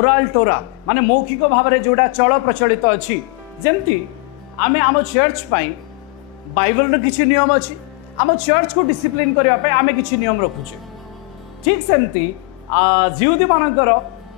oral टोरा माने मौखिक भाव में जोड़ा चल प्रचलित अच्छी जमती आम आम चर्च बाइबल किसी नियम अच्छी आम चर्च को डिसिप्लिन करने आम कि नियम रखुचे ठीक सेमती जिहुदी मानकर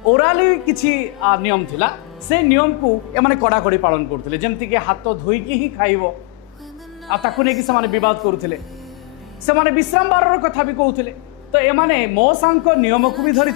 ओराली किसी नियम थिला से नियम को एमाने कड़ाकड़ी पालन करते जमती कि हाथ धोईकी ही खाइब आकु नहीं से बद करुले से विश्राम बार कथा भी कहते तो एमाने मौसा नियम को भी धरी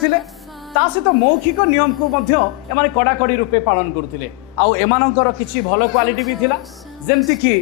ता सहित मौखिक नियम को एमाने कड़ाकड़ी रूपे पालन करुले आउ किसी भल क्वालिटी भी थिला जेमती कि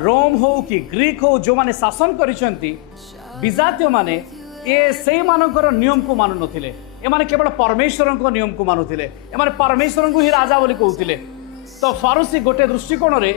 रोम हो कि ग्रीक हो जो माने शासन करिसेंती विजातीय माने ये से मानकर नियम को मानु नथिले एमाने केवल परमेश्वर को नियम को मानुथिले एमाने परमेश्वर को ही राजा बोली कहते तो फारूसी गोटे दृष्टिकोण रे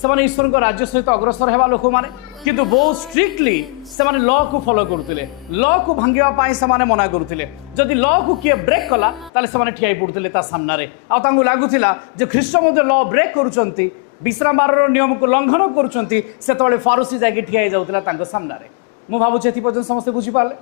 से ईश्वर को राज्य सहित अग्रसर हेबा लोक माने किंतु बहुत स्ट्रिक्टली से लॉ को फॉलो करुले लॉ को भांगिबा से मना करुले जदि लॉ को किए ब्रेक कला ताले से ठिया पड़ते ता सामने आउ लगुला जे ख्रीष्ट लॉ ब्रेक करुचंती विश्राम बार नियम को लंघन करुचंती से फारूसी जाके ठिया जाऊला सामने मु भावुँ ये पर्यटन समस्ते बुझीपारे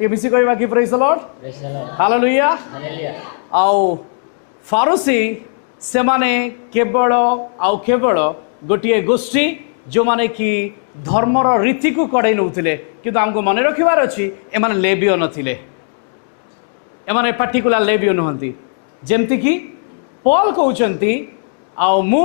ये मिसी कहवा कि प्रेज द लॉर्ड हालेलुया आउ फारूसी से माने केवल आउ केवल गोटे गोष्ठी जो माने कि धर्मर रीति को कड़े नौले किंतु आमको मन रखिबार अच्छी एमाने लेबियो नथिले एमाने पार्टिकुलर लेबियो नुहंती जेमती कि पॉल कहउचंती आउ मु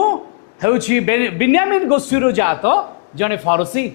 हेउछि बिन्यामीन गोष्ठी जात जने फारूसी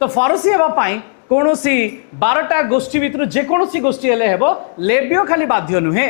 तो फारूसी हेबा पाई कौनसी 12टा गोष्ठी भितर जेकोसी गोष्ठी हेले हेबो लेबियो खाली बाध्य नुहे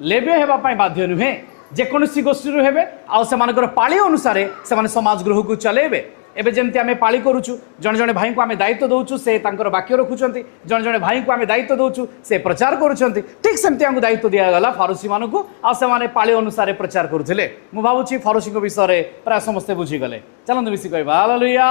लेबियो हेबा पाई बाध्य नुहे जेकोसी गोष्ठी हेबे आउ सेमानकर पाळी अनुसार से समाज गृह को चलेबे एबे जेमती आमे पाळी करूछु जण जण भाई को आमे दायित्व दउछु से तांकर वाक्य रखुचंती जण जण भाई को आमे दायित्व दउछु से प्रचार करूचंती ठीक सेमती हमको दायित्व दिया गला फारूसी मानकु आ से माने पाळी अनुसार प्रचार करूथिले मु भाबुची फारूसी को विषय रे प्राय समस्त बुझी गले चलंतु मिसी कहबा हालेलुया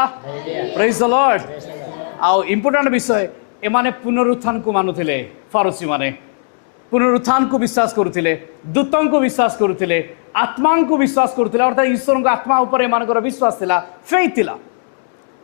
प्रेज द लॉर्ड आउ इम्पोर्टेंट विषय एमाने पुनरुत्थान को मानुथिले फारूसी माने पुनरुत्थान को विश्वास करुथिले दूतों को विश्वास करुथिले आत्मा को विश्वास करुथिले अर्थात ईश्वर को आत्मा ऊपर एमानकर विश्वास थिला फेथ थिला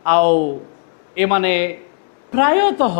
आउ एमाने प्रायतः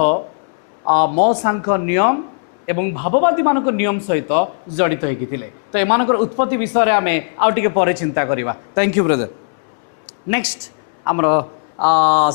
मौसांक नियम एवं भाववादी मानक नियम सहित जड़ित होइकी थिले तो एमानकर उत्पत्ति विषय रे आमे आउ टिके परे चिंता करिवा थैंक यू ब्रदर नेक्स्ट हमर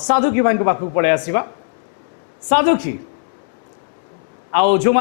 साधुकी भाई को पाखक पड़े आसवा साधुकी आउ जो